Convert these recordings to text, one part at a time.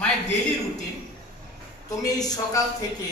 মাই daily routine. তুমি সকাল থেকে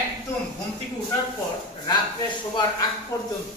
একদম ঘুম থেকে ওঠার পর রাত্রে শোবার আগ পর্যন্ত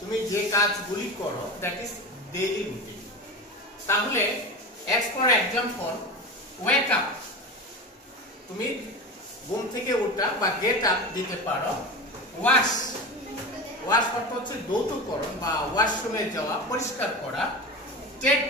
তুমি যে কাজগুলি করো, দ্যাট ইজ ডেইলি রুটিন। তাহলে as for example, wake up, তুমি ঘুম থেকে ওঠা বা গেট আপ দিতে পারো। ওয়াশ, ওয়াশ অর্থ হচ্ছে ধৌতকরণ বা ওয়াশরুমে যাওয়া, পরিষ্কার করা। টেক,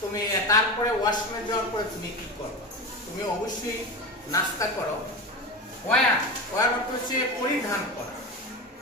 তুমি তারপরে ওয়াশরুমে যাওয়ার পরে তুমি কি করো? তুমি অবশ্যই নাস্তা করো। ওয়ার, ওয়ার অর্থ হচ্ছে পরিধান করা,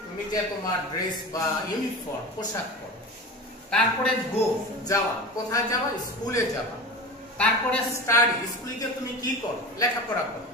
তুমি যে তোমার ড্রেস বা ইউনিফর্ম পোশাক পরো। তারপরে গো, যাওয়া, কোথায় যাওয়া? স্কুলে যাওয়া। তারপরে স্টাডি, স্কুলে গিয়ে তুমি কি করো? লেখাপড়া করো।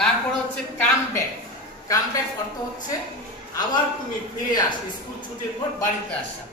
তারপরে হচ্ছে কাম ব্যাক, কাম ব্যাক অর্থ হচ্ছে আবার তুমি ফিরে আসো, স্কুল ছুটির পর বাড়িতে আসা।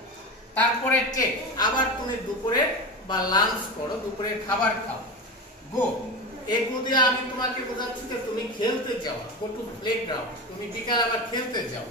তারপরে টেক, আবার তুমি দুপুরে বা লাঞ্চ করো, দুপুরের খাবার খাও। গো, এগুলো দিয়ে আমি তোমাকে বোঝাচ্ছি যে তুমি খেলতে যাও, গো টু প্লেগ্রাউন্ড, তুমি বিকাল আবার খেলতে যাও।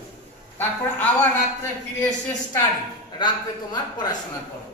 তারপরে আবার রাত্রে ফিরে এসে স্টাডি, রাত্রে তোমার পড়াশোনা করো।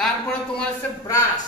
তারপরে তোমার হচ্ছে ব্রাশ,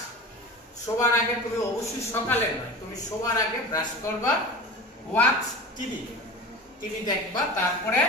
শোবার আগে তুমি অবশ্যই সকালে নয়, তুমি শোবার আগে ব্রাশ করবা। ওয়াচ টিভি, টিভি দেখবা। তারপরে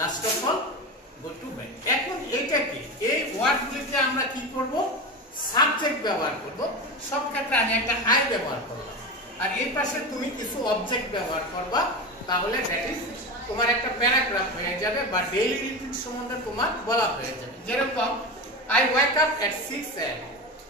last of all go to bed. এখন এটা কি? এই ওয়ার্ডগুলিতে আমরা কি করব? সাবজেক্ট ব্যবহার করব। সব ক্ষেত্রে আমি একটা আই ব্যবহার করব, আর এর পাশে তুমি কিছু অবজেক্ট ব্যবহার করবা। তাহলে দ্যাট ইজ তোমার একটা প্যারাগ্রাফ হয়ে যাবে বা ডেইলি রুটিন সম্বন্ধে তোমার বলা হয়ে যাবে। যেরকম I wake up at 6 AM,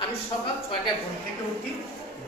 আমি সকাল 6টায় ঘুম থেকে উঠি।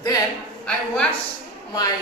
Then I wash my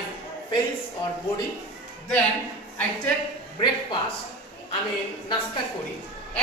face or body. Then I take breakfast, আমি নাস্তা করি।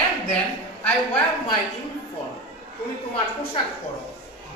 And then I wear my uniform, তুমি তোমার পোশাক পরো।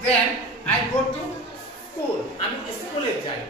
Then I go to school, আমি স্কুলে যাই।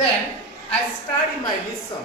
Then I study my lesson,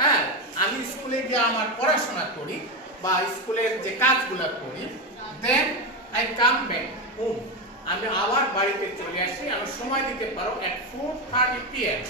হ্যাঁ, আমি স্কুলে গিয়ে আমার পড়াশোনা করি বা স্কুলের যে কাজগুলো করি। Then I come back home, আমি আবার বাড়িতে চলে আসি। আমি সময় দিতে পারো at 4:30 PM।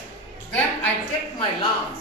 Then I take my lunch,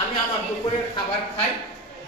আমি আমার দুপুরের খাবার খাই।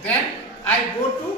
Then I go to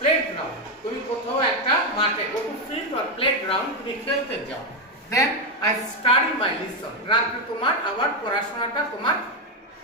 playground, তুমি কোথাও একটা মাঠে, go to field or playground, তুমি খেলতে যাও। Then I study my lesson, রাতে তোমার আবার পড়াশোনাটা তোমার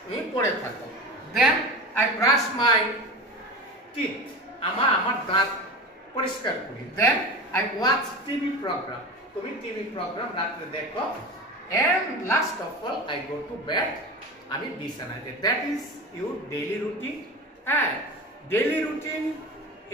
তুমি পড়ে থাকো। Then I brush my teeth, আমার দাঁত পরিষ্কার করি। Then I watch TV program, তুমি টিভি প্রোগ্রাম রাতে দেখো। And last of all I go to bed, আমি বিছানায় যাই। That is your daily routine. হ্যাঁ, ডেইলি রুটিন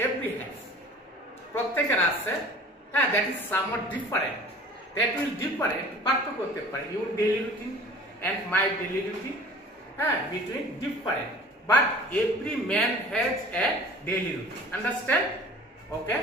এভরি হ্যাজ, প্রত্যেকের আছে। হ্যাঁ, that is somewhat different, that will different, পার্থক্য করতে পারে your daily routine and my daily routine. হ্যাঁ, between different, but every man has a daily routine. Understand? Okay.